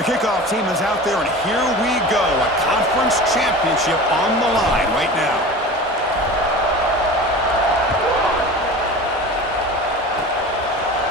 The kickoff team is out there, and here we go. A conference championship on the line right now.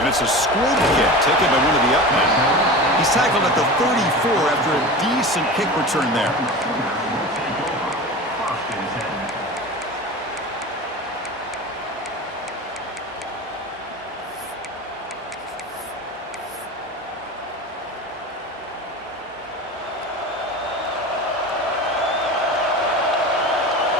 And it's a squib kick taken by one of the up men. He's tackled at the 34 after a decent kick return there.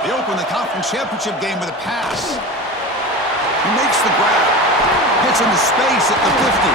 They open the conference championship game with a pass. He makes the grab. Gets into space at the 50.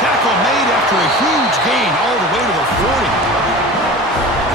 Tackle made after a huge gain all the way to the 40.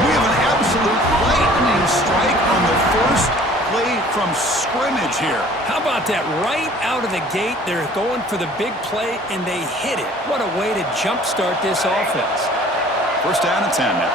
We have an absolute lightning strike on the first play from scrimmage here. How about that? Right out of the gate, they're going for the big play, and they hit it. What a way to jumpstart this offense. First down and 10 now.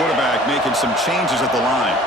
Quarterback making some changes at the line.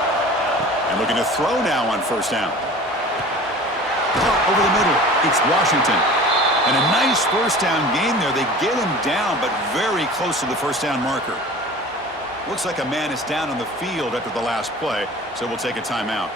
And looking to throw now on first down. Over the middle, it's Washington. And a nice first down gain there. They get him down, but very close to the first down marker. Looks like a man is down on the field after the last play, so we'll take a timeout.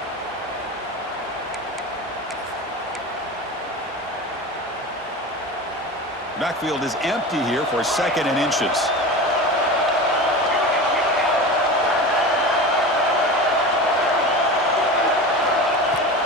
Backfield is empty here for second and inches.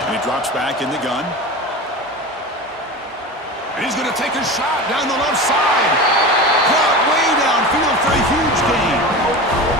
And he drops back in the gun. And he's going to take a shot down the left side. Caught way downfield for a huge gain.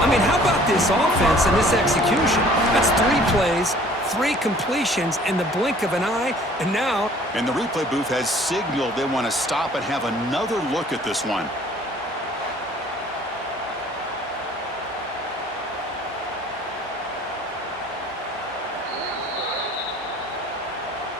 I mean, how about this offense and this execution? That's 3 plays, 3 completions in the blink of an eye, and now... And the replay booth has signaled they want to stop and have another look at this one.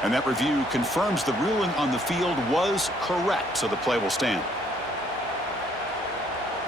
And that review confirms the ruling on the field was correct, so the play will stand.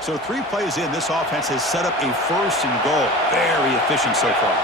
So 3 plays in, this offense has set up a first and goal. Very efficient so far.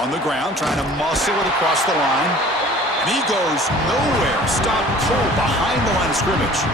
On the ground, trying to muscle it across the line. And he goes nowhere. Stopped cold behind the line of scrimmage.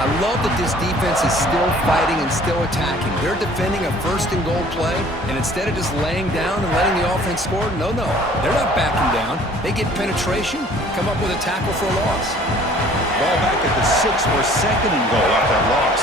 I love that this defense is still fighting and still attacking. They're defending a first and goal play, and instead of just laying down and letting the offense score, no, they're not backing down. They get penetration, come up with a tackle for a loss. Ball back at the 6 for second and goal off that loss.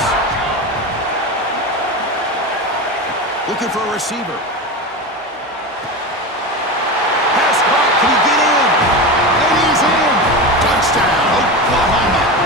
Looking for a receiver. Pass caught. Can he get in? And he's in. Touchdown, Oklahoma.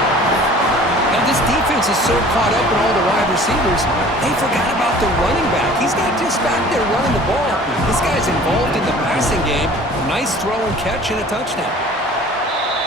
Now, this defense is so caught up in all the wide receivers, they forgot about the running back. He's not just back there running the ball. This guy's involved in the passing game. Nice throw and catch and a touchdown.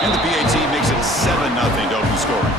And the PAT makes it 7-0 to open scoring.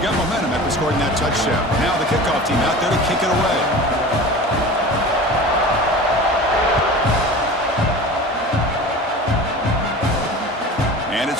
Got momentum after scoring that touchdown. Now the kickoff team out there to kick it away.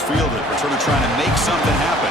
Fielded. Returner trying to make something happen.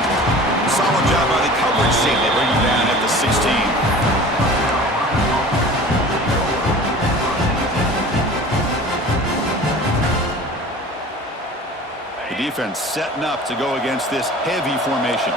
Solid job by the coverage team. They bring him down at the 16. The defense setting up to go against this heavy formation.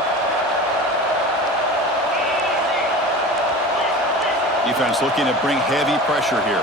Defense looking to bring heavy pressure here.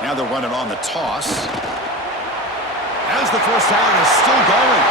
Now they're running on the toss. As the first down is still going.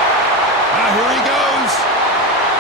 Here he goes.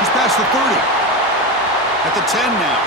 He's past the 30. At the 10 now.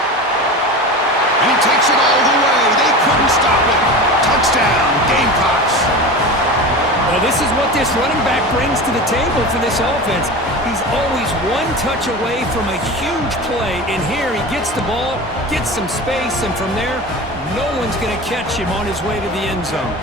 And he takes it all the way. They couldn't stop him. Touchdown, Gamecocks. Well, this is what this running back brings to the table for this offense. He's always one touch away from a huge play. And here he gets the ball, gets some space, and from there, no one's going to catch him on his way to the end zone.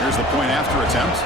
Here's the point after attempt.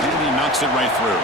And he knocks it right through.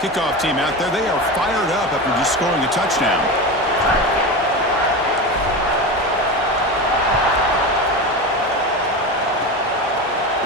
Kickoff team out there, they are fired up after just scoring a touchdown.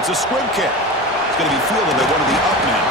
It's a squib kick. It's going to be fielded by one of the up men.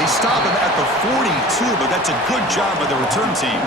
They stop him at the 42, but that's a good job by the return team.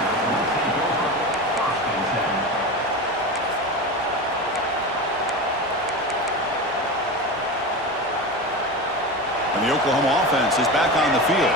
And the Oklahoma offense is back on the field.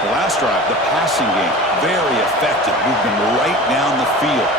The last drive, the passing game, very effective. Moved them right down the field.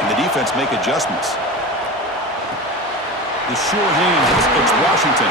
And the defense make adjustments. The sure hand, it's Washington.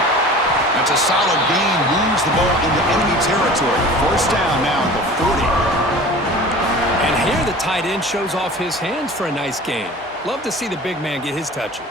That's a solid gain. Moves the ball into enemy territory. First down now at the 40. And here the tight end shows off his hands for a nice gain. Love to see the big man get his touches.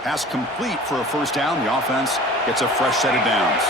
Pass complete for a first down. The offense gets a fresh set of downs.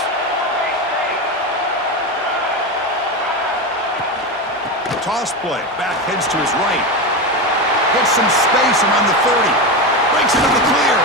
Toss play. Back heads to his right. Gets some space around the 30. Breaks into the clear.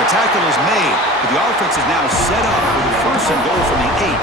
The tackle is made, but the offense is now set up with a first and goal from the 8.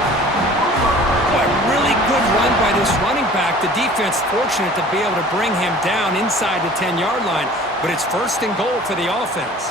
What a really good run by this running back. The defense fortunate to be able to bring him down inside the 10-yard line, but it's first and goal for the offense.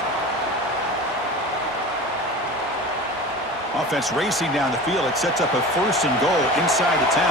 Offense racing down the field. It sets up a first and goal inside the 10.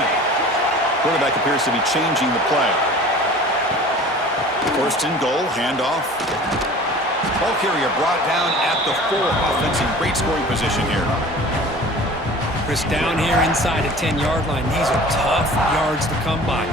Quarterback appears to be changing the play. First and goal, handoff. Ball carrier brought down at the 4. Offense in great scoring position here. Chris, down here inside the 10-yard line. These are tough yards to come by.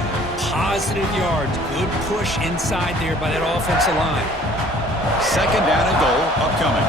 Positive yards. Good push inside there by that offensive line. Second down and goal upcoming.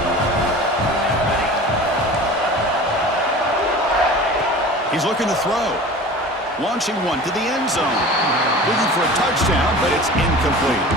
He's looking to throw. Launching one to the end zone. Looking for a touchdown, but it's incomplete.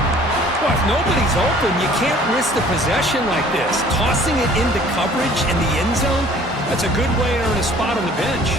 Well, if nobody's open, you can't risk the possession like this. Tossing it into coverage in the end zone, that's a good way to earn a spot on the bench.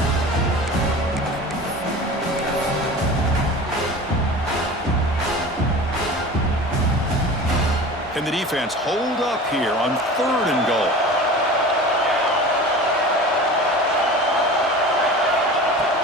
Can the defense hold up here on third and goal?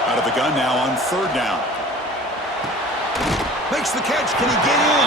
Out of the gun now on third down. Makes the catch. Can he get in?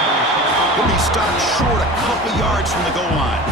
He'll be stopped short a couple yards from the goal line.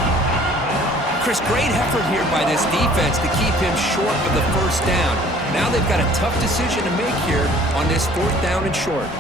Chris, great effort here by this defense to keep him short of the first down. Now they've got a tough decision to make here on this fourth down and short.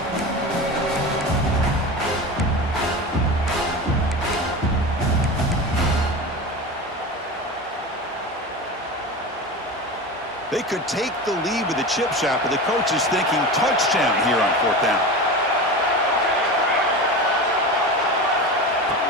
They could take the lead with a chip shot, but the coach is thinking touchdown here on fourth down.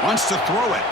Wants to throw it.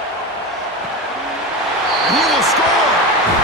And he will score!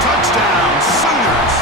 Touchdown, Sooners!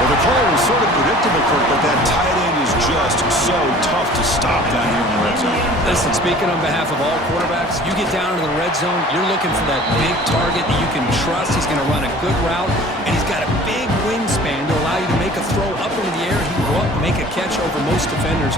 Well, the call was sort of predictable, Kirk, but that tight end is just so tough to stop down here in the red zone. Listen, speaking on behalf of all quarterbacks, you get down into the red zone, you're looking for that big target that you can trust. He's going to run a good route, and he's got a big wingspan to allow you to make a throw up into the air. He can go up and make a catch over most defenders.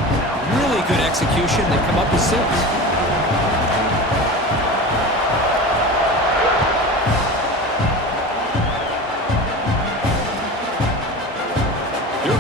Really good execution. They come up with 6.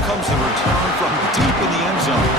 Comes the return from deep in the end zone.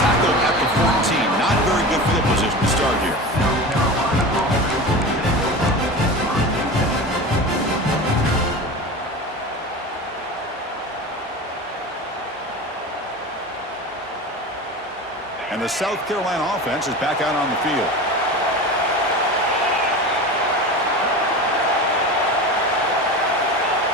Tackle at the 14. Not very good field position to start here. And the South Carolina offense is back out on the field.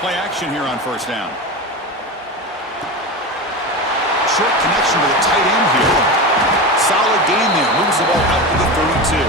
Play action here on first down. Short connection to the tight end here. Solid gain there. Moves the ball out to the 32.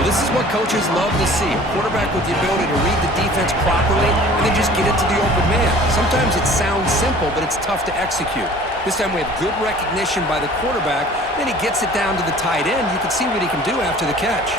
Well, this is what coaches love to see. A quarterback with the ability to read the defense properly and then just get it to the open man. Sometimes it sounds simple, but it's tough to execute. This time we have good recognition by the quarterback. Then he gets it down to the tight end. You can see what he can do after the catch.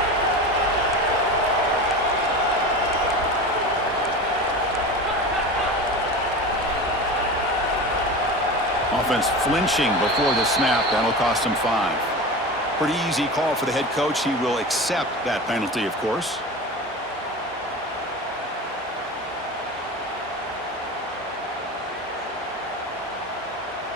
Offense flinching before the snap. That'll cost him 5. Pretty easy call for the head coach. He will accept that penalty, of course.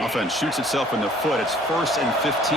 Offense shoots itself in the foot. It's 1st and 15.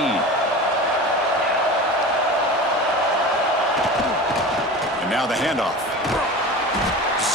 And now the handoff.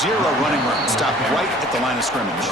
0 running room. Stopped right at the line of scrimmage.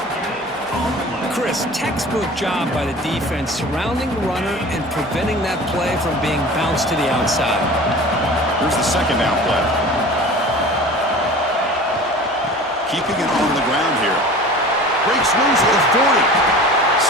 Chris, textbook job by the defense surrounding the runner and preventing that play from being bounced to the outside. Here's the second down play. Keeping it on the ground here. Breaks loose at the 40.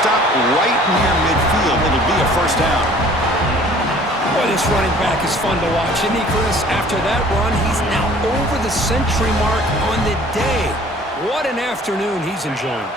Stop right near midfield. It'll be a first down. Boy, this running back is fun to watch, isn't he, Chris? After that run, he's now over the century mark on the day. What an afternoon he's enjoying.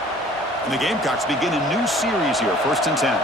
And the Gamecocks begin a new series here, 1st and 10.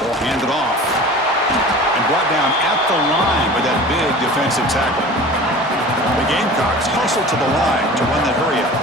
They'll hand it off. And brought down at the line by that big defensive tackle. The Gamecocks hustle to the line to run that hurry up.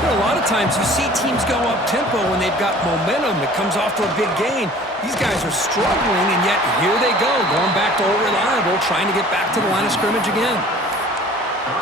You know, a lot of times you see teams go up-tempo when they've got momentum. It comes off for a big gain. These guys are struggling, and yet here they go, going back to old reliable, trying to get back to the line of scrimmage again.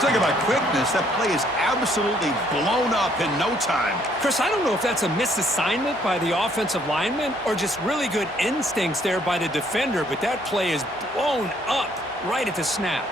Talk about quickness. That play is absolutely blown up in no time. Chris, I don't know if that's a misassignment by the offensive lineman or just really good instincts there by the defender, but that play is blown up right at the snap.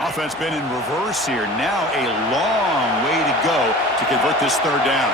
Offense been in reverse here. Now a long way to go to convert this 3rd down.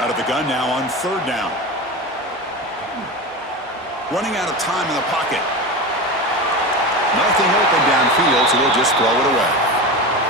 Out of the gun now on 3rd down. Running out of time in the pocket. Nothing open downfield, so they'll just throw it away.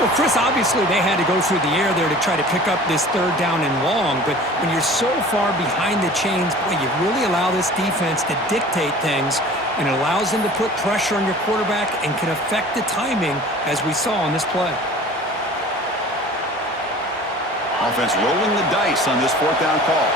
Well, Chris, obviously they had to go through the air there to try to pick up this 3rd down and long, but when you're so far behind the chains, boy, you really allow this defense to dictate things, and it allows them to put pressure on your quarterback and can affect the timing, as we saw on this play. Offense rolling the dice on this 4th down call.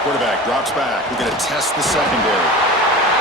Quarterback drops back. We're going to test the secondary.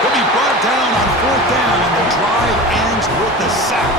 He'll be brought down on 4th down, and the drive ends with the sack.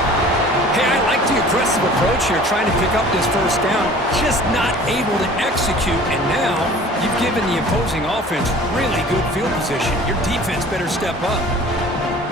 Hey, I like the aggressive approach here, trying to pick up this 1st down, just not able to execute, and now you've given the opposing offense really good field position. Your defense better step up.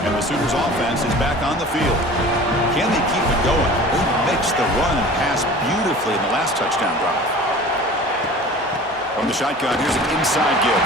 And the Sooners offense is back on the field. Can they keep it going? They mixed the run and pass beautifully in the last touchdown drive. From the shotgun, here's an inside give.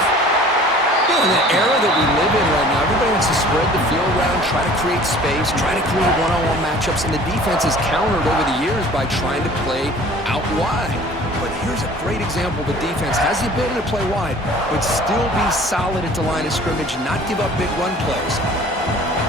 You know, in the era that we live in right now, everybody wants to spread the field around, try to create space, try to create one-on-one matchups, and the defense has countered over the years by trying to play out wide. But here's a great example. The defense has the ability to play wide, but still be solid at the line of scrimmage, not give up big run plays.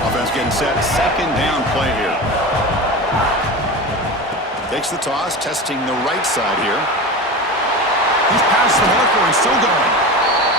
Offense getting set. 2nd down play here. Takes the toss, testing the right side here. He's past the marker and still going.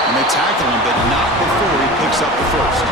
And they tackle him, but not before he picks up the 1st.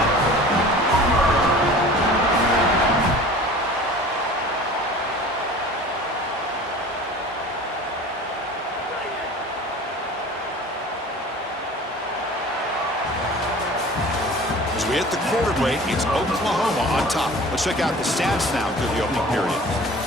As we hit the quarter break, it's Oklahoma on top. Let's check out the stats now through the opening period.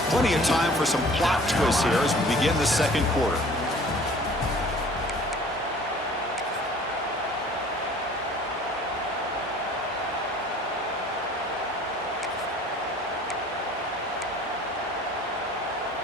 Plenty of time for some plot twists here as we begin the 2nd quarter.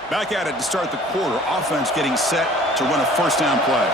Back at it to start the quarter. Offense getting set to run a 1st down play.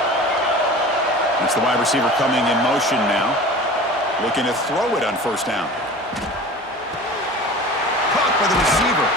It's the wide receiver coming in motion now. Looking to throw it on 1st down. Caught by the receiver.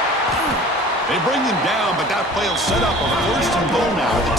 They bring him down, but that play will set up a 1st and goal now at the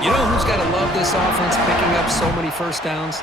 10. You know who's got to love this offense picking up so many 1st downs?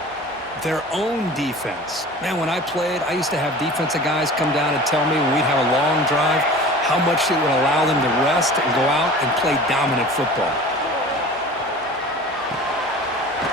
Their own defense. Man, when I played, I used to have defensive guys come down and tell me when we'd have a long drive how much it would allow them to rest and go out and play dominant football.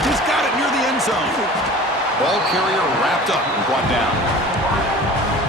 He's got it near the end zone. Ball carrier wrapped up and brought down.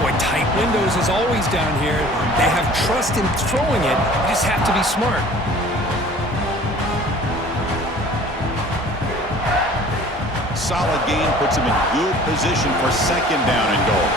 Boy, tight windows is always down here. They have trust in throwing it. You just have to be smart. Solid gain puts him in good position for second down and goal.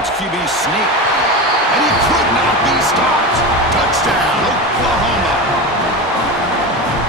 It's QB sneak. And he could not be stopped. Touchdown, Oklahoma.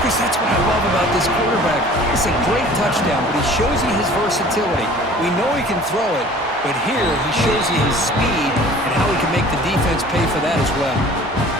Chris, that's what I love about this quarterback. It's a great touchdown, but he shows you his versatility. We know he can throw it, but here he shows you his speed and how he can make the defense pay for that as well.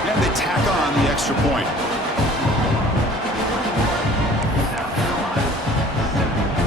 And they tack on the extra point.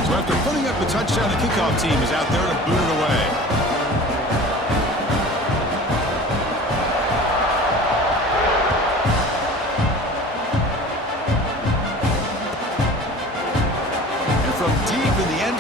So after putting up the touchdown, the kickoff team is out there to boot it away.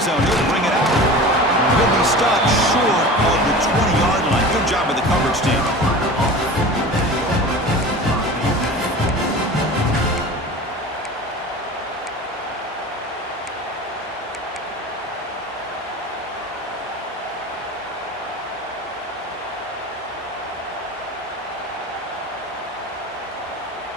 Zone, he'll bring it out. He'll be stopped short of the 20-yard line. Good job by the coverage team.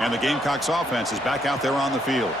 And the Gamecocks offense is back out there on the field.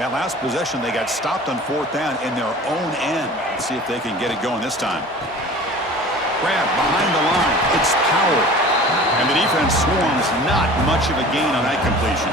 That last possession, they got stopped on fourth down in their own end. Let's see if they can get it going this time. Grab behind the line. It's Powell. And the defense swarms not much of a gain on that completion.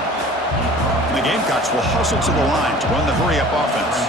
And the Gamecocks will hustle to the line to run the hurry-up offense.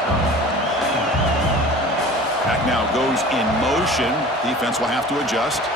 Back now goes in motion. Defense will have to adjust.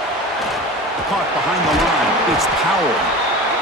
Caught behind the line. It's Powell.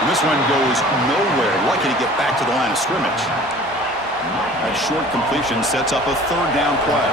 And this one goes nowhere. Lucky to get back to the line of scrimmage. That short completion sets up a third down play.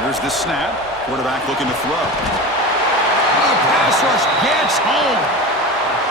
Here's the snap. Quarterback looking to throw. The pass rush gets home.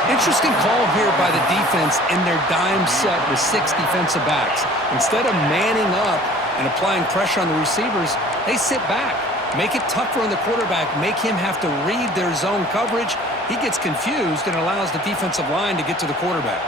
Interesting call here by the defense in their dime set with 6 defensive backs. Instead of manning up and applying pressure on the receivers, they sit back. Make it tougher on the quarterback. Make him have to read their zone coverage. He gets confused and allows the defensive line to get to the quarterback.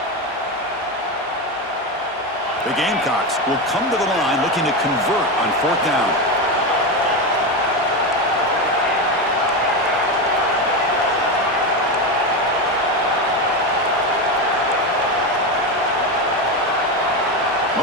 The Gamecocks will come to the line looking to convert on fourth down.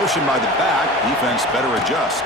Motion by the back. Defense better adjust.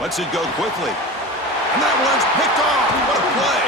Lets it go quickly. And that one's picked off. What a play.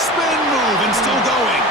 Spin move and still going.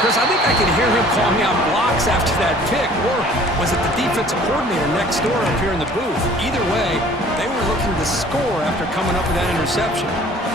Chris, I think I can hear him calling out blocks after that pick. Or was it the defensive coordinator next door up here in the booth? Either way, they were looking to score after coming up with that interception.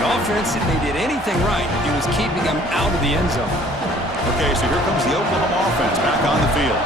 The offense, if they did anything right, it was keeping them out of the end zone. Okay, so here comes the Oklahoma offense back on the field.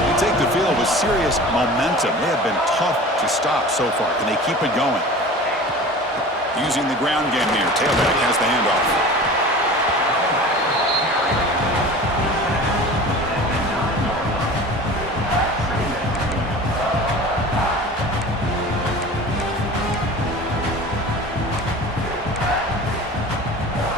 They take the field with serious momentum. They have been tough to stop so far. Can they keep it going? Using the ground game here. Tailback has the handoff.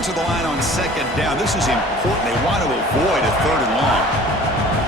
To the line on second down. This is important. They want to avoid a third and long.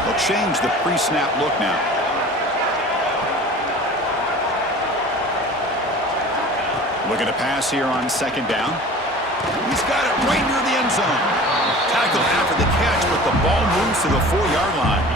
They'll change the pre-snap look now. Looking to pass here on second down. He's got it right near the end zone. Tackle after the catch, but the ball moves to the 4-yard line.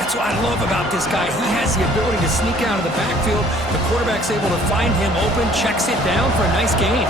That's what I love about this guy. He has the ability to sneak out of the backfield. The quarterback's able to find him open, checks it down for a nice gain.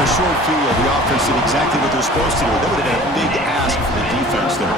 A short field, the offense did exactly what they're supposed to do. That would have been a big ask for the defense there.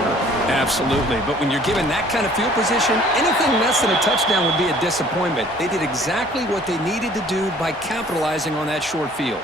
Absolutely, but when you're given that kind of field position, anything less than a touchdown would be a disappointment. They did exactly what they needed to do by capitalizing on that short field.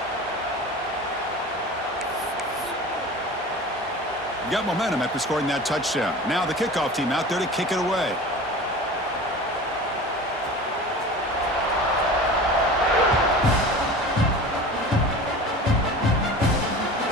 Got momentum after scoring that touchdown. Now the kickoff team out there to kick it away.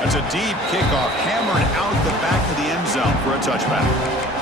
That's a deep kickoff, hammered out the back of the end zone for a touchback.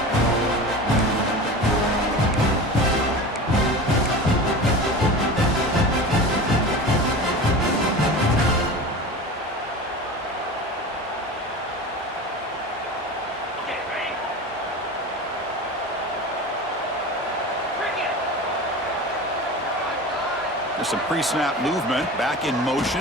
There's some pre-snap movement, back in motion.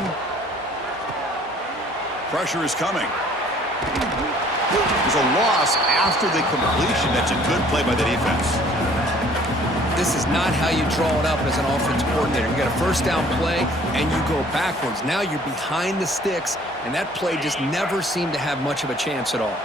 Pressure is coming. There's a loss after the completion. That's a good play by the defense. This is not how you draw it up as an offensive coordinator. You got a first down play, and you go backwards. Now you're behind the sticks, and that play just never seemed to have much of a chance at all.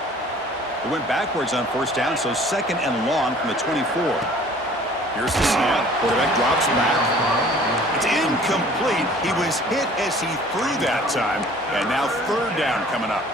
It went backwards on first down, so second and long from the 24. Here's the snap. Quarterback drops back. It's incomplete. He was hit as he threw that time, and now third down coming up.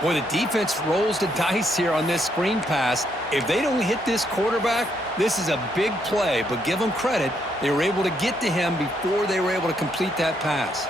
Boy, the defense rolls the dice here on this screen pass. If they don't hit this quarterback, this is a big play, but give them credit. They were able to get to him before they were able to complete that pass.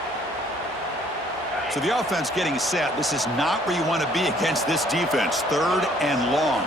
So the offense getting set. This is not where you want to be against this defense. Third and long.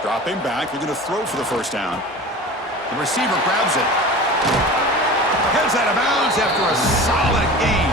Dropping back. They're going to throw for the first down. The receiver grabs it. Heads out of bounds after a solid gain.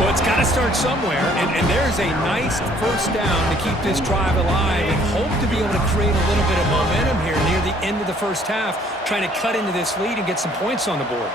Well, it's got to start somewhere, and there's a nice first down to keep this drive alive and hope to be able to create a little bit of momentum here near the end of the first half, trying to cut into this lead and get some points on the board.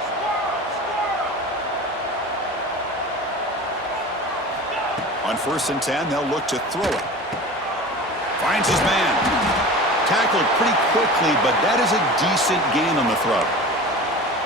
On 1st and 10, they'll look to throw it. Finds his man. Tackled pretty quickly, but that is a decent gain on the throw.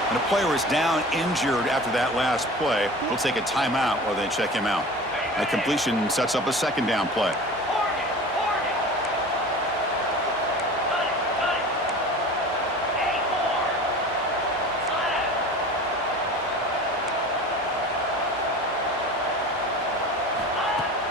And a player is down injured after that last play. We'll take a timeout while they check him out. That completion sets up a second down play.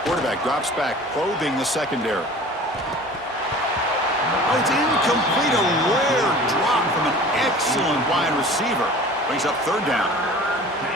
Quarterback drops back, probing the secondary. Oh, it's incomplete. A rare drop from an excellent wide receiver. Brings up third down.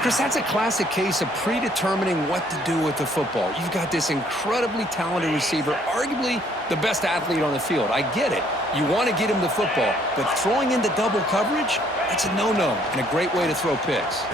Chris, that's a classic case of predetermining what to do with the football. You've got this incredibly talented receiver, arguably the best athlete on the field. I get it. You want to get him the football, but throwing into double coverage, that's a no-no and a great way to throw picks.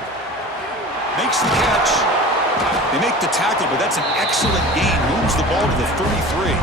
Makes the catch. They make the tackle, but that's an excellent gain. Moves the ball to the 33.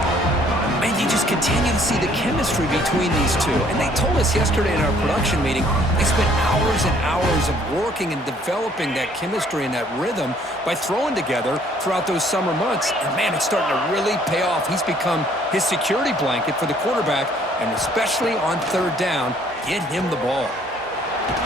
And you just continue to see the chemistry between these two. And they told us yesterday in our production meeting, they spent hours and hours of working and developing that chemistry and that rhythm by throwing together throughout those summer months. And, man, it's starting to really pay off. He's become his security blanket for the quarterback, and especially on third down, get him the ball.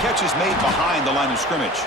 Catch is made behind the line of scrimmage.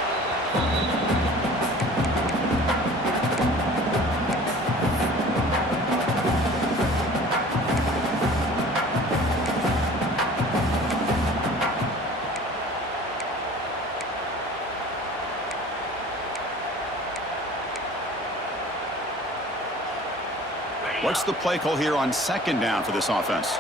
What's the play call here on second down for this offense?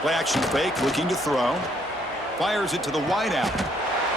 Play action fake, looking to throw. Fires it to the wideout.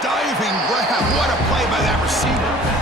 Diving grab. What a play by that receiver.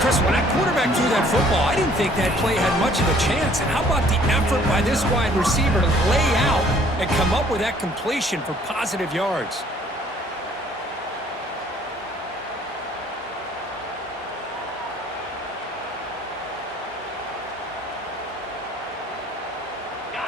Chris, when that quarterback threw that football, I didn't think that play had much of a chance. And how about the effort by this wide receiver to lay out and come up with that completion for positive yards?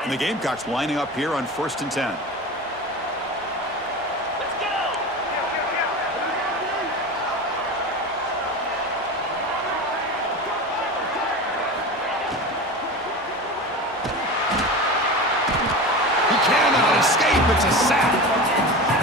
And the Gamecocks lining up here on 1st and 10. He cannot escape. It's a sack.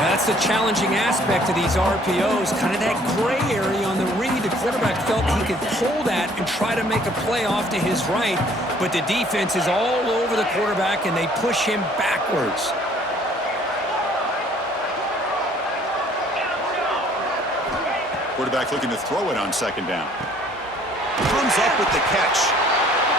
That's the challenging aspect of these RPOs, kind of that gray area on the read. The quarterback felt he could pull that and try to make a play off to his right, but the defense is all over the quarterback, and they push him backwards. Quarterback looking to throw it on second down. Comes up with the catch.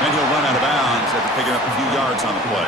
And he'll run out of bounds after picking up a few yards on the play.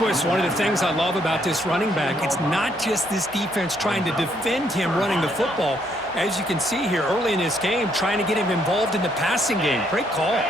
Boy, it's one of the things I love about this running back. It's not just this defense trying to defend him running the football. As you can see here early in this game, trying to get him involved in the passing game. Great call.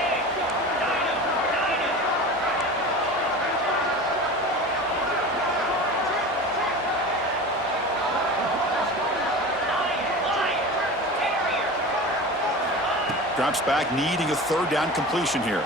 Drops back, needing a third down completion here.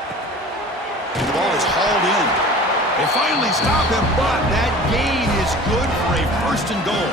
And the ball is hauled in. They finally stop him, but that gain is good for a first and goal.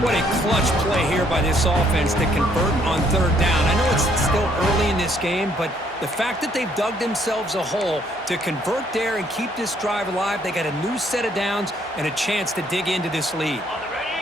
What a clutch play here by this offense to convert on third down. I know it's still early in this game, but the fact that they've dug themselves a hole to convert there and keep this drive alive, they got a new set of downs and a chance to dig into this lead.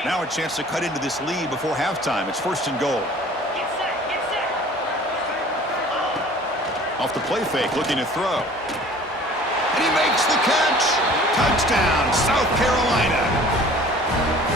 Now a chance to cut into this lead before halftime. It's first and goal. Off the play fake, looking to throw. And he makes the catch. Touchdown, South Carolina.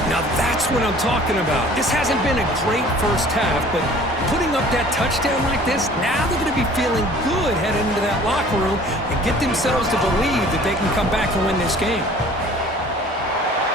Now that's what I'm talking about. This hasn't been a great first half, but putting up that touchdown like this, now they're going to be feeling good heading into that locker room and get themselves to believe that they can come back and win this game.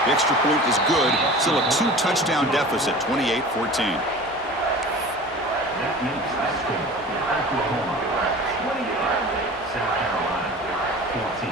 The extra point is good. Still a 2-touchdown deficit, 28-14.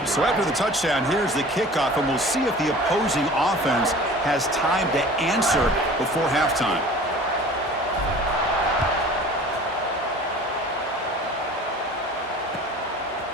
So after the touchdown, here's the kickoff, and we'll see if the opposing offense has time to answer before halftime.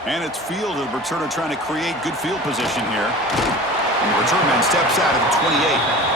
And it's field, the returner trying to create good field position here. And the return man steps out at the 28.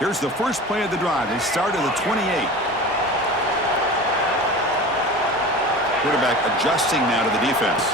Here's the first play of the drive. They start at the 28. Quarterback adjusting now to the defense.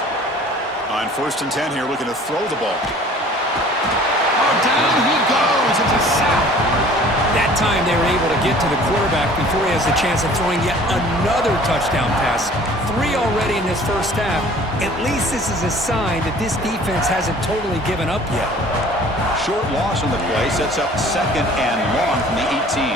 On first and 10 here, looking to throw the ball. Oh, down he goes. It's a sack. That time they were able to get to the quarterback before he has the chance of throwing yet another touchdown pass. 3 already in this first half. At least this is a sign that this defense hasn't totally given up yet. Short loss on the play sets up second and long from the 18.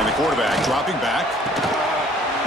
And the quarterback dropping back.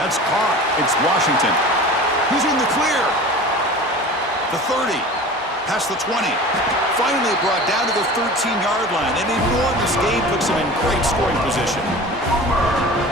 That's caught. It's Washington. He's in the clear. The 30. Past the 20. Finally brought down to the 13-yard line. An enormous gain puts him in great scoring position.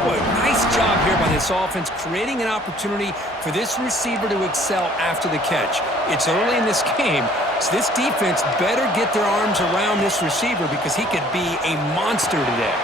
Boy, nice job here by this offense, creating an opportunity for this receiver to excel after the catch. It's early in this game, so this defense better get their arms around this receiver because he could be a monster today.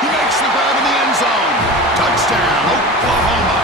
He makes the grab in the end zone. Touchdown, Oklahoma.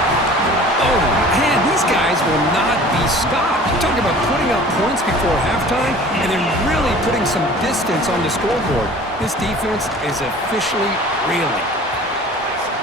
Oh, man, these guys will not be stopped. You're talking about putting up points before halftime and then really putting some distance on the scoreboard. This defense is officially reeling.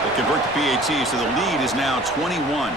They convert the PAT, so the lead is now 21.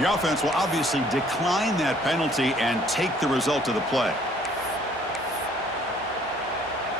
The offense will obviously decline that penalty and take the result of the play.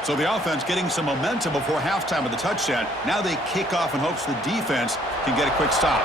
So the offense getting some momentum before halftime with the touchdown. Now they kick off in hopes the defense can get a quick stop.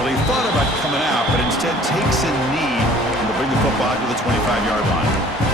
Well, he thought about coming out, but instead takes a knee and will bring the football to the 25-yard line.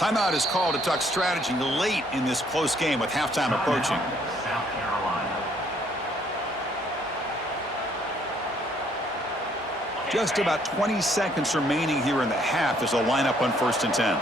Timeout is called to talk strategy late in this close game with halftime approaching. South Carolina. Just about 20 seconds remaining here in the half as they'll line up on first and 10.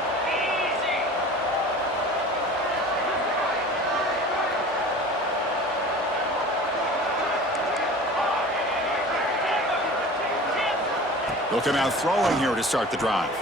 They'll come out throwing here to start the drive.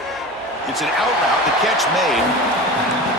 It's an out route, the catch made,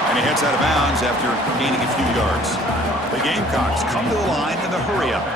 and he heads out of bounds after gaining a few yards. The Gamecocks come to the line in the hurry-up.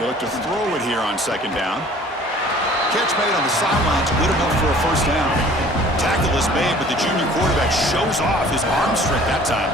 They look to throw it here on second down. Catch made on the sidelines, good enough for a first down. Tackle is made, but the junior quarterback shows off his arm strength that time.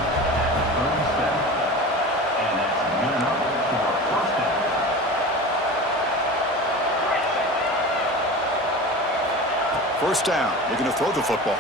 First down, looking to throw the football.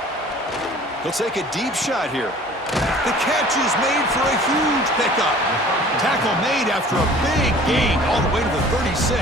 He'll take a deep shot here. The catch is made for a huge pickup. Tackle made after a big gain all the way to the 36.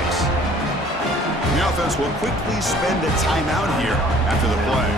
The offense will quickly spend a timeout here after the play.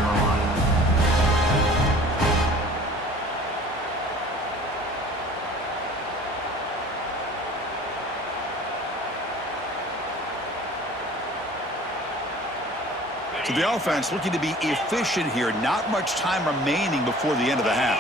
So the offense looking to be efficient here. Not much time remaining before the end of the half.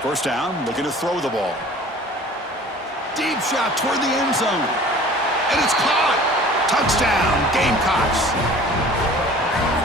First down, looking to throw the ball. Deep shot toward the end zone. And it's caught. Touchdown, Gamecocks.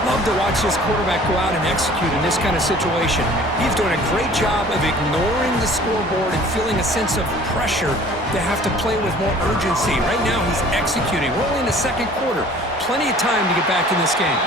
Love to watch this quarterback go out and execute in this kind of situation. He's doing a great job of ignoring the scoreboard and feeling a sense of pressure to have to play with more urgency. Right now, he's executing. We're only in the second quarter. Plenty of time to get back in this game.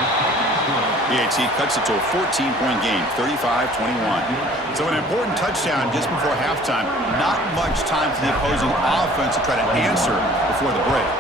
PAT cuts it to a 14-point game, 35-21. So an important touchdown just before halftime. Not much time for the opposing offense to try to answer before the break.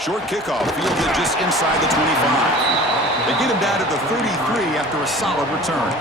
Short kickoff, fielded just inside the 25. They get him down to the 33 after a solid return.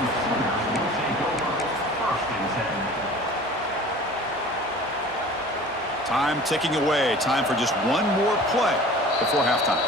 Time ticking away. Time for just one more play before halftime.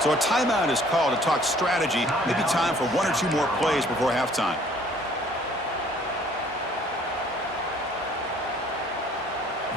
So a timeout is called to talk strategy. Maybe time for one or two more plays before halftime.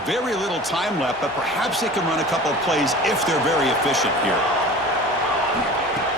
Very little time left, but perhaps they can run a couple of plays if they're very efficient here.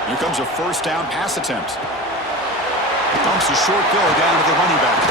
Here comes a first down pass attempt. Dumps a short go down to the running back.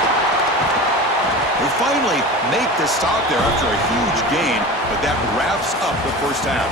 They finally make the stop there after a huge gain, but that wraps up the first half.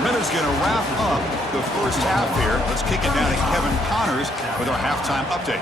Minutes going to wrap up the first half here. Let's kick it down to Kevin Connors with our halftime update.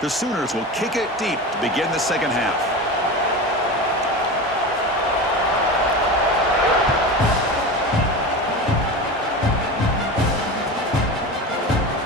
The Sooners will kick it deep to begin the second half.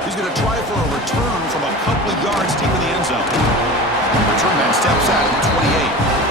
He's going to try for a return from a couple of yards deep in the end zone. The return man steps out at the 28.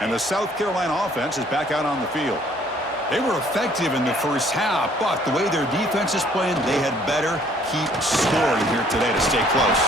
And the South Carolina offense is back out on the field. They were effective in the first half, but the way their defense is playing, they had better keep scoring here today to stay close.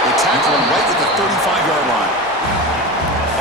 They tackle him right at the 35-yard line.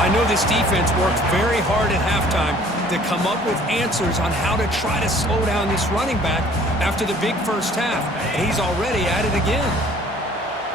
I know this defense worked very hard at halftime to come up with answers on how to try to slow down this running back after the big first half. And he's already at it again.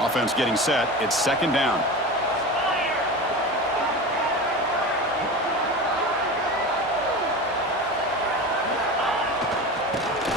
Offense getting set. It's second down.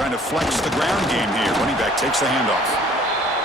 Trying to flex the ground game here. Running back takes the handoff.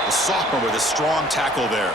The sophomore with a strong tackle there.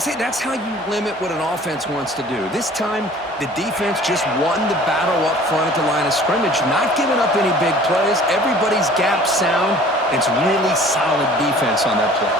See, that's how you limit what an offense wants to do. This time, the defense just won the battle up front at the line of scrimmage, not giving up any big plays. Everybody's gap sound. It's really solid defense on that play.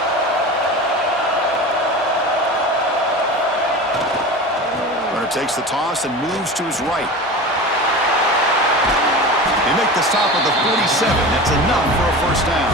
Runner takes the toss and moves to his right. They make the stop at the 47. That's enough for a first down.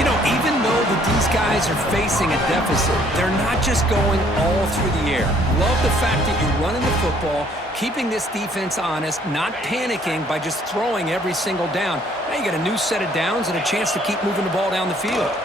You know, even though these guys are facing a deficit, they're not just going all through the air. Love the fact that you're running the football, keeping this defense honest, not panicking by just throwing every single down. Now you got a new set of downs and a chance to keep moving the ball down the field.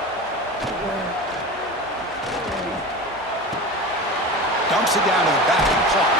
Dumps it down to the back and caught.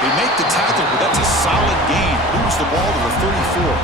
They make the tackle, but that's a solid gain. Moves the ball to the 34.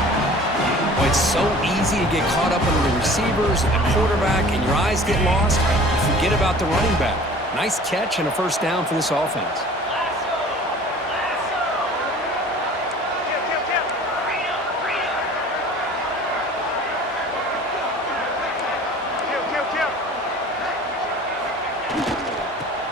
Well, it's so easy to get caught up on the receivers and the quarterback, and your eyes get lost. You forget about the running back. Nice catch and a first down for this offense.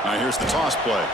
Now here's the toss play.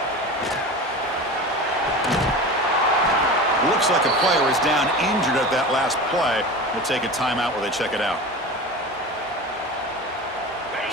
Looks like a player is down injured at that last play. We'll take a timeout while they check it out.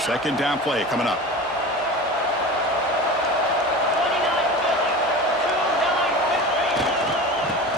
Second down play coming up.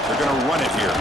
They're going to run it here.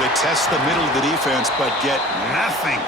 They test the middle of the defense, but get nothing.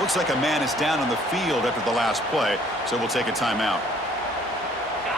Looks like a man is down on the field after the last play, so we'll take a timeout.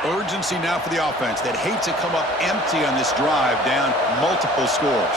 Urgency now for the offense that hate to come up empty on this drive, down multiple scores.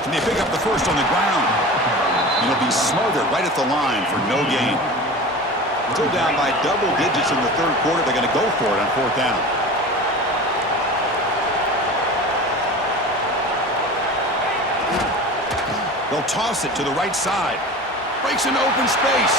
Can they pick up the first on the ground? It'll be smothered right at the line for no gain. Still down by double digits in the third quarter. They're going to go for it on fourth down. They'll toss it to the right side. Breaks into open space.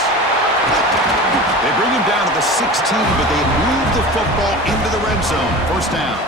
They bring him down to the 16, but they move the football into the red zone. First down.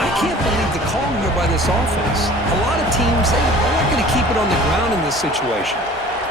I can't believe the call here by this offense. A lot of teams, they're not going to keep it on the ground in this situation.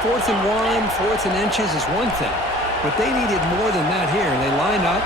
4th and 1, 4th and inches is one thing, but they needed more than that here. They line up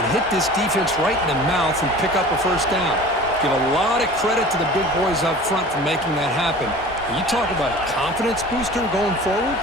and hit this defense right in the mouth and pick up a first down. Give a lot of credit to the big boys up front for making that happen. And you talk about a confidence booster going forward.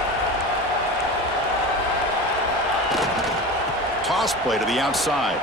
Toss play to the outside.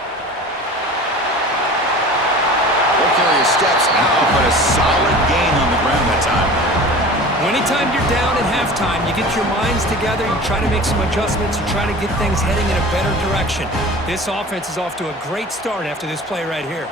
Carry steps out, but a solid gain on the ground that time. Anytime you're down at halftime, you get your minds together, you try to make some adjustments, you try to get things heading in a better direction. This offense is off to a great start after this play right here.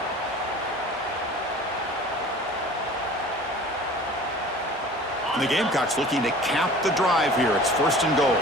And the Gamecocks looking to cap the drive here. It's 1st and goal.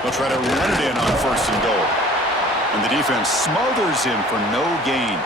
They'll try to run it in on 1st and goal. And the defense smothers him for no gain.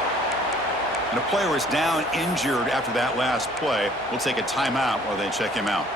And a player is down injured after that last play. We'll take a timeout while they check him out.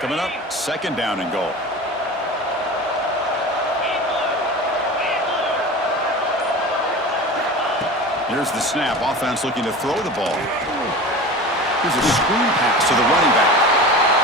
Coming up, 2nd down and goal. Here's the snap. Offense looking to throw the ball. Here's a screen pass to the running back.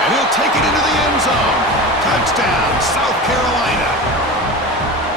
And he'll take it into the end zone. Touchdown, South Carolina.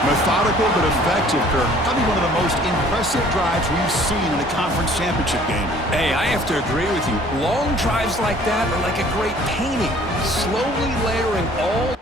Methodical but effective, Kirk. Probably one of the most impressive drives we've seen in a conference championship game. Hey, I have to agree with you. Long drives like that are like a great painting. Slowly layering all...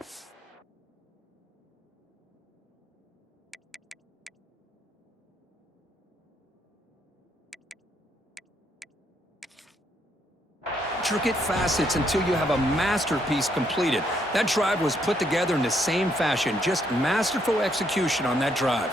intricate facets until you have a masterpiece completed. That drive was put together in the same fashion. Just masterful execution on that drive.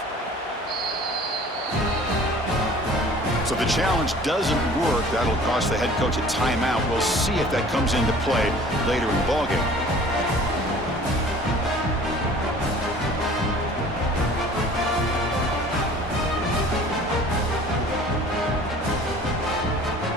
So the challenge doesn't work. That'll cost the head coach a timeout. We'll see if that comes into play later in the ballgame.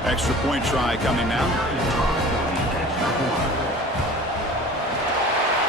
Extra point try coming now.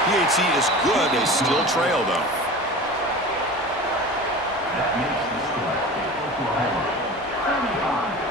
PAT is good. They still trail, though.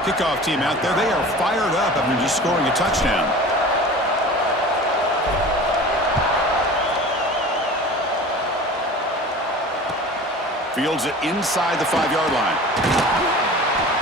Kickoff team out there. They are fired up after just scoring a touchdown. Fields it inside the 5-yard line.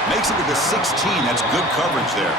Makes it to the 16. That's good coverage there.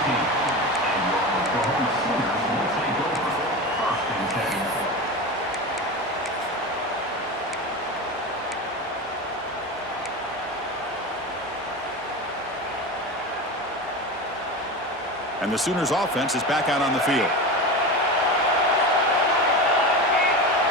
And the Sooners offense is back out on the field.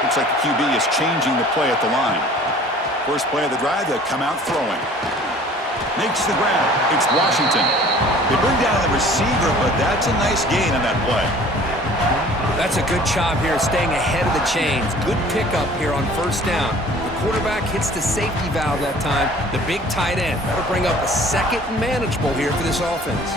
Looks like the QB is changing the play at the line. First play of the drive, they'll come out throwing. Makes the grab. It's Washington. They bring down the receiver, but that's a nice gain on that play. That's a good job here, staying ahead of the chains. Good pickup here on first down. The quarterback hits the safety valve that time. The big tight end. That'll bring up a second and manageable here for this offense.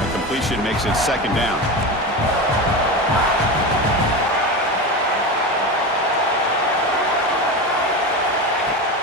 A completion makes it second down.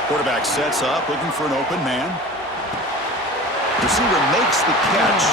Quarterback sets up, looking for an open man. Receiver makes the catch.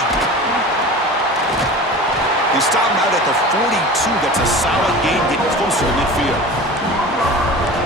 They stop him out at the 42. That's a solid gain, getting closer to midfield.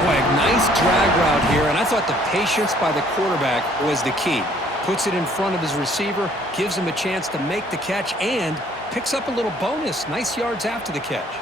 Boy, a nice drag route here, and I thought the patience by the quarterback was the key. Puts it in front of his receiver, gives him a chance to make the catch, and picks up a little bonus. Nice yards after the catch.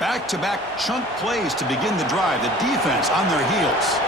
Back-to-back chunk plays to begin the drive. The defense on their heels.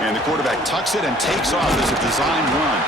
And the quarterback tucks it and takes off as a design run.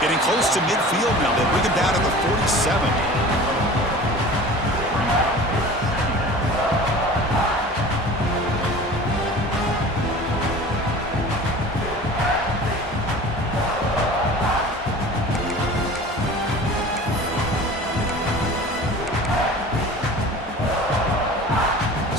Getting close to midfield now. They bring him down to the 47.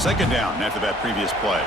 Second down after that previous play.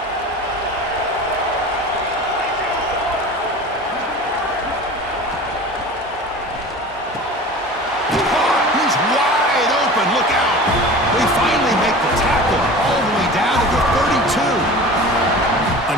He's wide open. Look out. They finally make the tackle all the way down to the 32.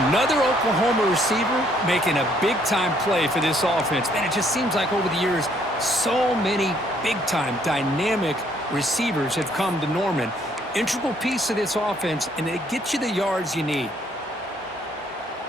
Another Oklahoma receiver making a big-time play for this offense. Man, it just seems like over the years, so many big-time, dynamic receivers have come to Norman. Integral piece of this offense, and it gets you the yards you need.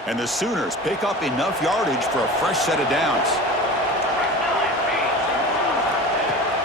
And the Sooners pick up enough yardage for a fresh set of downs.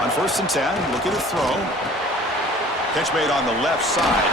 On 1st and 10, look at the throw. Catch made on the left side.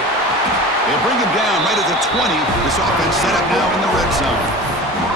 They bring him down right at the 20. This offense set up now in the red zone.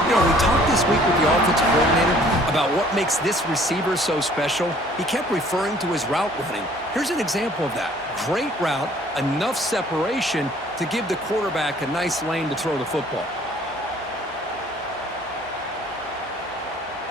You know, we talked this week with the offensive coordinator about what makes this receiver so special. He kept referring to his route running. Here's an example of that. Great route, enough separation to give the quarterback a nice lane to throw the football.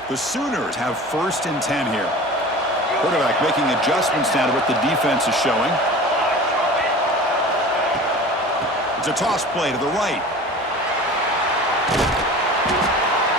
The Sooners have 1st and 10 here. Quarterback making adjustments now to what the defense is showing. It's a toss play to the right.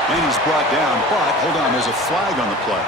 And he's brought down, but hold on, there's a flag on the play.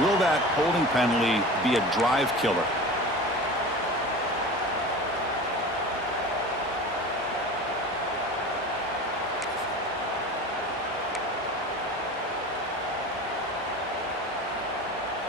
Will that holding penalty be a drive killer?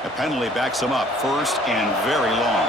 A penalty backs him up, 1st and very long.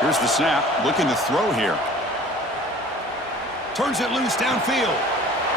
Here's the snap, looking to throw here. Turns it loose downfield.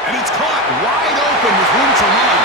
And it's caught wide open with room to run.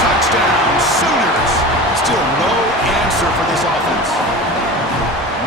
Touchdown, Sooners. Still no answer for this offense.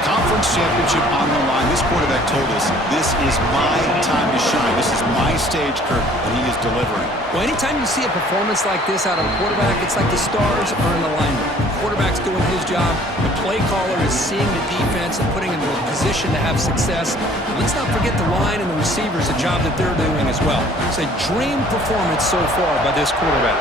Conference championship on the line. This quarterback told us, this is my time to shine. This is my stage, Kirk, and he is delivering. Well, anytime you see a performance like this out of a quarterback, it's like the stars are in alignment. The quarterback's doing his job. The play caller is seeing the defense and putting him in a position to have success. And let's not forget the line and the receivers, a job that they're doing as well. It's a dream performance so far by this quarterback.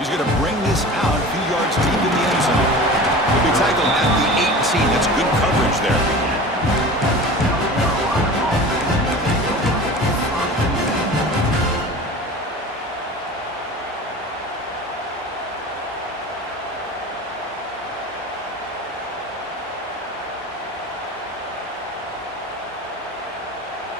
He's going to bring this out a few yards deep in the end zone. He'll be tackled at the 18. That's good coverage there.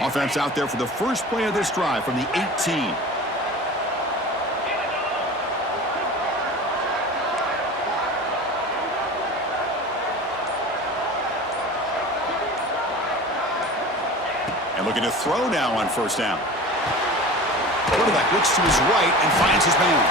Offense out there for the first play of this drive from the 18. And looking to throw now on 1st down. Quarterback looks to his right and finds his man.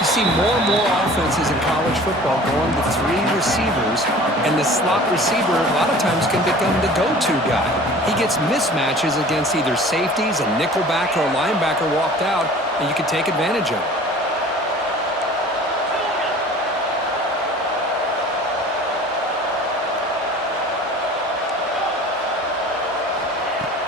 You see more and more offenses in college football going to three receivers, and the slot receiver a lot of times can become the go-to guy. He gets mismatches against either safeties, a nickelback, or a linebacker walked out, and you can take advantage of it.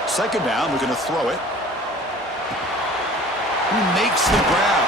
Second down, we're going to throw it. He makes the grab.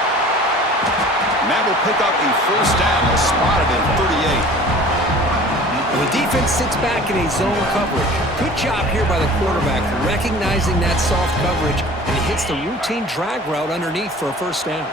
And that will pick up a first down. They'll spot it at 38. The defense sits back in a zone coverage. Good job here by the quarterback recognizing that soft coverage, and he hits the routine drag route underneath for a first down.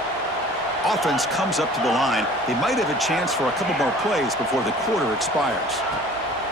Offense comes up to the line. They might have a chance for a couple more plays before the quarter expires.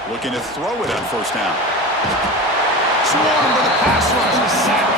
Looking to throw it on first down. Swarmed with a pass rush and a sack.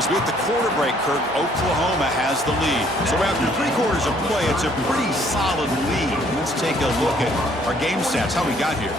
As we hit the quarter break, Kirk, Oklahoma has the lead. So after 3 quarters of play, it's a pretty solid lead. Let's take a look at our game stats, how we got here.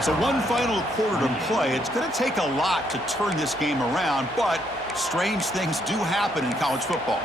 So one final quarter to play. It's going to take a lot to turn this game around, but strange things do happen in college football.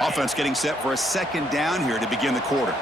Offense getting set for a second down here to begin the quarter.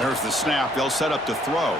There's the snap. They'll set up to throw.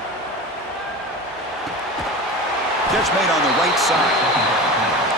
Catch made on the right side.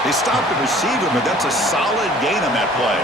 They stopped the receiver, but that's a solid gain on that play.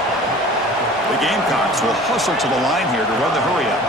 The Gamecocks will hustle to the line here to run the hurry-up.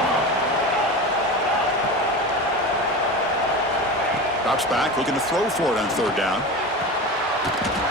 Drops back, looking to throw for it on third down.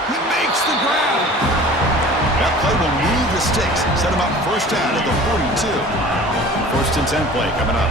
He makes the grab. That play will move the sticks. Set him up first down at the 42. First and 10 play coming up.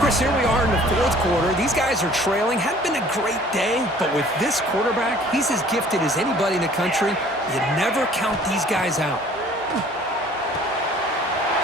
Chris, here we are in the fourth quarter. These guys are trailing. Hadn't been a great day, but with this quarterback, he's as gifted as anybody in the country. You never count these guys out.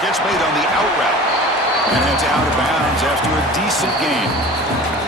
Gets made on the out route. And it's out of bounds after a decent game.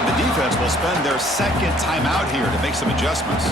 The defense will spend their second timeout here to make some adjustments.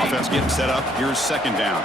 Offense getting set up. Here's second down.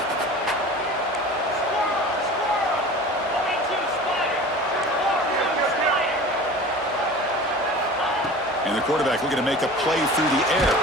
And the quarterback looking to make a play through the air.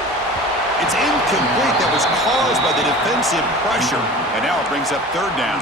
It's incomplete. That was caused by the defensive pressure. And now it brings up third down.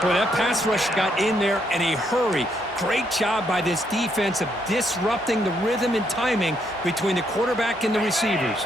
Boy, that pass rush got in there in a hurry. Great job by this defense of disrupting the rhythm and timing between the quarterback and the receivers.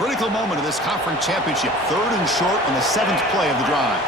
Critical moment of this conference championship. Third and short on the 7th play of the drive.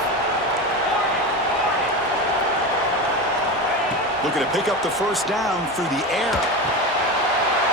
Looking to pick up the first down through the air.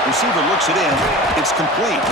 Receiver looks it in. It's complete.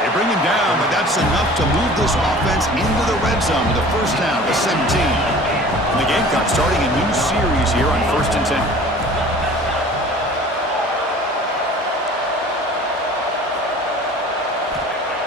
They bring him down, but that's enough to move this offense into the red zone with a first down to 17. And the Gamecocks starting a new series here on first and 10.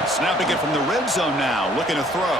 Snapping it from the red zone now, looking to throw.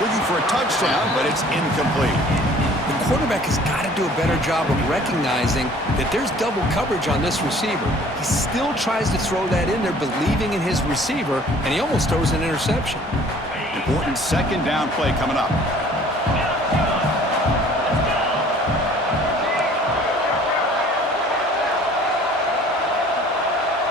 Looking for a touchdown, but it's incomplete. The quarterback has got to do a better job of recognizing that there's double coverage on this receiver. He still tries to throw that in there, believing in his receiver, and he almost throws an interception. Important second down play coming up.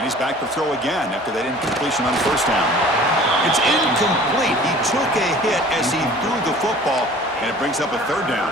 And he's back to throw again after that incompletion on first down. It's incomplete. He took a hit as he threw the football, and it brings up a third down.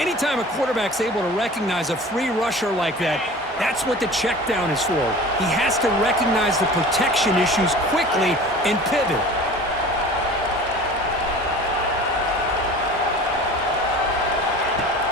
Anytime a quarterback's able to recognize a free rusher like that, that's what the check down is for. He has to recognize the protection issues quickly and pivot.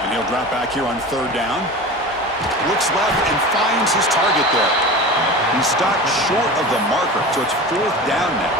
And he'll drop back here on third down. Looks left and finds his target there. He stopped short of the marker, so it's fourth down now.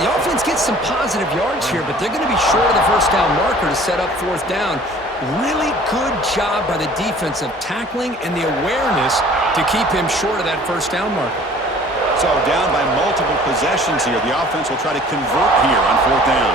The offense gets some positive yards here, but they're going to be short of the first down marker to set up fourth down. Really good job by the defense of tackling and the awareness to keep him short of that first down marker. So down by multiple possessions here. The offense will try to convert here on 4th down.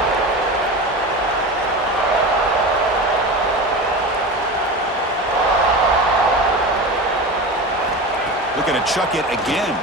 Looking to chuck it again.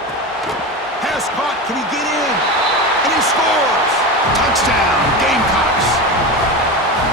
Pass caught. Can he get in? And he scores. Touchdown, Gamecocks.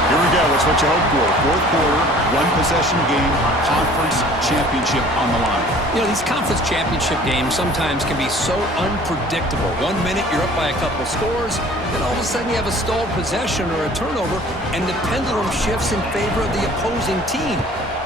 Here we go. It's what you hope for. 4th quarter, 1-possession game, conference championship on the line. You know, these conference championship games sometimes can be so unpredictable. 1 minute you're up by a couple scores, then all of a sudden you have a stalled possession or a turnover, and the pendulum shifts in favor of the opposing team.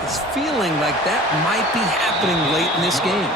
It's feeling like that might be happening late in this game.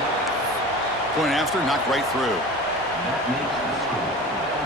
Point after, knocked right through. That makes the score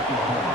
Oklahoma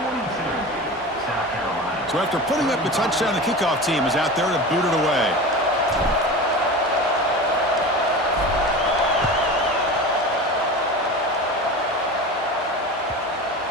42, South Carolina. So after putting up the touchdown, the kickoff team is out there to boot it away.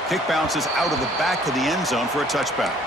Kick bounces out of the back of the end zone for a touchback.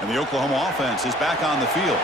And the Oklahoma offense is back on the field.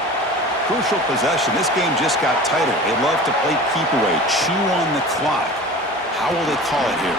Crucial possession. This game just got tighter. They love to play keep away, chew on the clock. How will they call it here?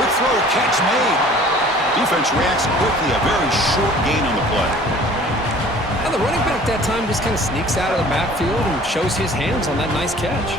Quick throw, catch made. Defense reacts quickly. A very short gain on the play. Now the running back that time just kind of sneaks out of the backfield and shows his hands on that nice catch.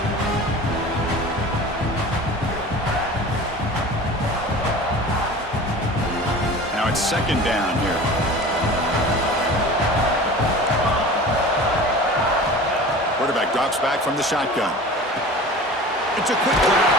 Now it's 2nd down here. Quarterback drops back from the shotgun. It's a quick grab.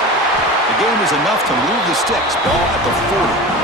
The game is enough to move the sticks. Ball at the 40.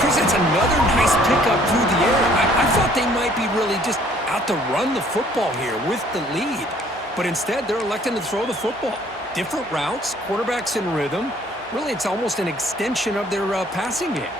Chris, that's another nice pickup through the air. I thought they might be really just out to run the football here with the lead. But instead, they're electing to throw the football. Different routes, quarterbacks in rhythm. Really, it's almost an extension of their passing game.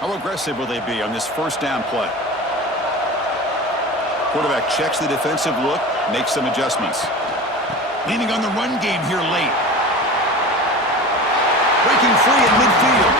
How aggressive will they be on this 1st down play? Quarterback checks the defensive look, makes some adjustments. Leaning on the run game here late. Breaking free in midfield.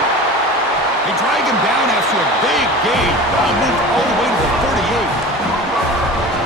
They drag him down after a big gain. Ball moved all the way to the 38.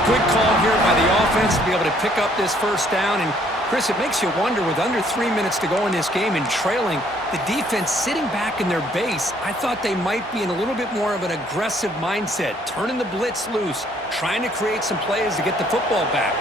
Good call here by the offense to be able to pick up this 1st down. And Chris, it makes you wonder, with under 3 minutes to go in this game and trailing, the defense sitting back in their base, I thought they might be in a little bit more of an aggressive mindset, turning the blitz loose, trying to create some plays to get the football back.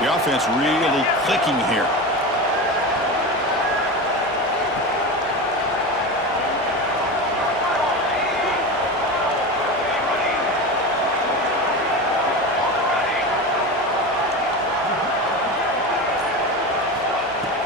The offense really clicking here.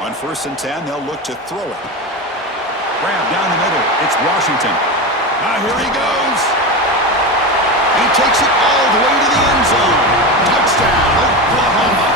On 1st and 10, they'll look to throw it. Grab down the middle. It's Washington. Here he goes. He takes it all the way to the end zone. Touchdown, Oklahoma.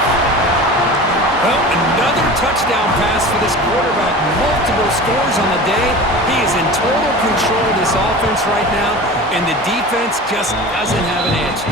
Well, another touchdown pass for this quarterback. Multiple scores on the day. He is in total control of this offense right now, and the defense just doesn't have an answer.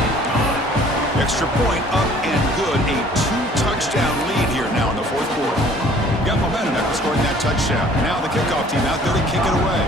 Extra point up and good. A 2-touchdown lead here now in the 4th quarter. Got momentum after scoring that touchdown. Now the kickoff team out there to kick it away.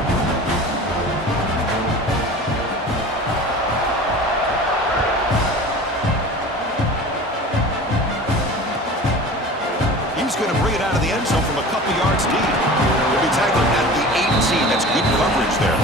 He's going to bring it out of the end zone from a couple yards deep. He'll be tackled at the 18. That's good coverage there.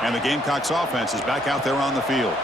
And the Gamecocks offense is back out there on the field.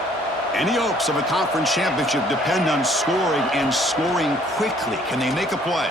Any hopes of a conference championship depend on scoring and scoring quickly. Can they make a play?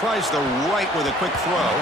Tries the right with a quick throw.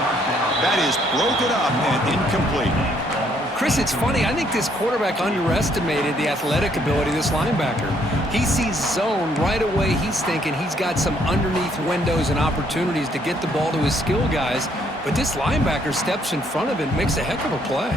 That is broken up and incomplete. Chris, it's funny. I think this quarterback underestimated the athletic ability of this linebacker. He sees zone right away. He's thinking he's got some underneath windows and opportunities to get the ball to his skill guys. But this linebacker steps in front of it and makes a heck of a play.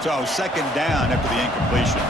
So 2nd down after the incompletion.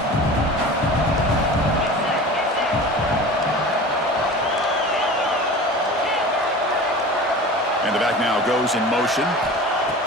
And the back now goes in motion.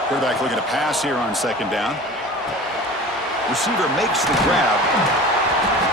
Quarterback looking to pass here on second down. Receiver makes the grab.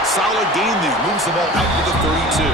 Solid gain there. Moves the ball out to the 32.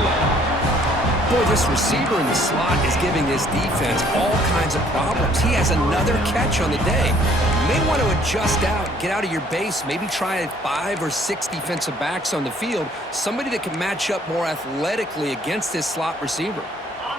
Boy, this receiver in the slot is giving this defense all kinds of problems. He has another catch on the day. You may want to adjust out, get out of your base, maybe try 5 or 6 defensive backs on the field, somebody that can match up more athletically against this slot receiver.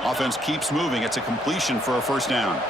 Offense keeps moving. It's a completion for a first down.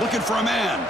Looking for a man.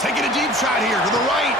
Taking a deep shot here to the right.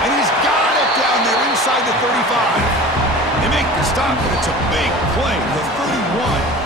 And he's got it down there inside the 35. They make the stop, but it's a big play. The 31.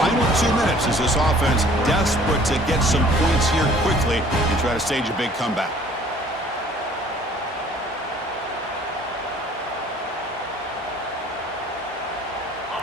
Final 2 minutes as this offense desperate to get some points here quickly and try to stage a big comeback.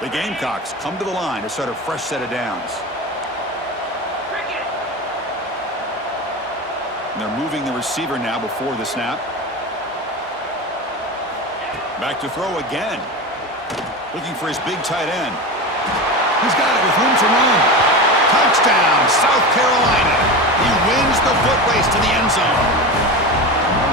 The Gamecocks come to the line to start a fresh set of downs. And they're moving the receiver now before the snap. Back to throw again. Looking for his big tight end. He's got it with room to run. Touchdown, South Carolina. He wins the foot race to the end zone.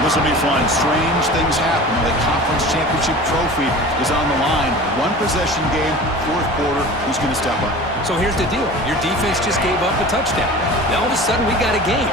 This will be fun. Strange things happen. The conference championship trophy is on the line. One possession game, fourth quarter. Who's going to step up? So here's the deal. Your defense just gave up a touchdown. Now all of a sudden we got a game.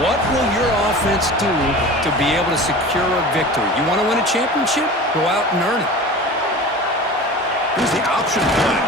What will your offense do to be able to secure a victory? You want to win a championship? Go out and earn it. Here's the option play.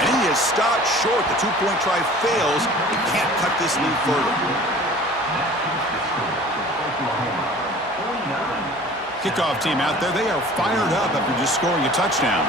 And he is stopped short. The two-point try fails. He can't cut this lead further. Kickoff team out there. They are fired up after just scoring a touchdown.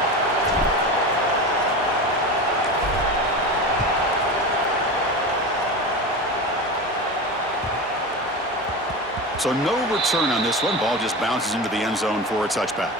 So no return on this one. Ball just bounces into the end zone for a touchback.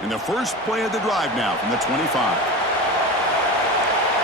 And the first play of the drive now from the 25.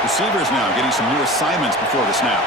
Receivers now getting some new assignments before the snap.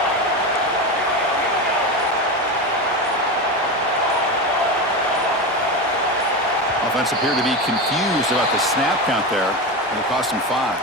Offense appeared to be confused about the snap count there, and it cost him 5.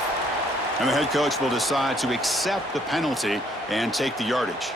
And the head coach will decide to accept the penalty and take the yardage.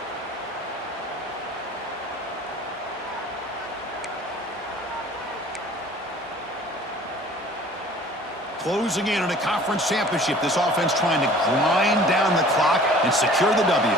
Closing in on a conference championship, this offense trying to grind down the clock and secure the W.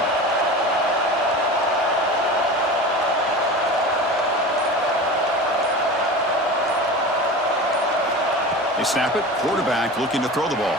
They snap it. Quarterback looking to throw the ball.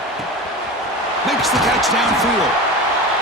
Makes the catch downfield.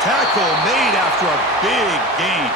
Tackle made after a big gain.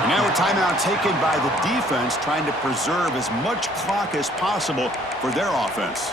And now a timeout taken by the defense trying to preserve as much clock as possible for their offense.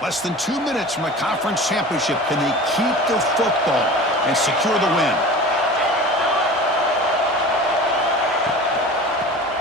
Less than 2 minutes from a conference championship. Can they keep the football and secure the win?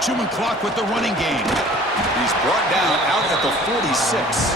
2-minute clock with the running game. He's brought down out at the 46.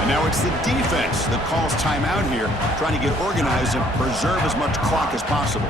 And now it's the defense that calls timeout here, trying to get organized and preserve as much clock as possible.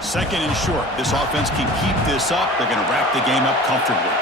Second and short. This offense can keep this up. They're going to wrap the game up comfortably.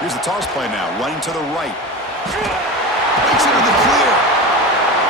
Here's the toss play now. Running to the right. Makes it to the clear.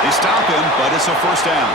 They stop him, but it's a first down.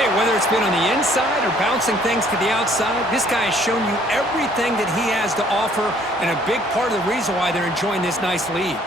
Hey, whether it's been on the inside or bouncing things to the outside, this guy has shown you everything that he has to offer, and a big part of the reason why they're enjoying this nice lead.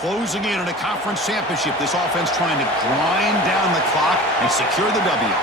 Closing in on a conference championship. This offense trying to grind down the clock and secure the W.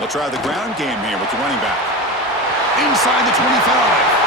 They'll try the ground game here with the running back. Inside the 25.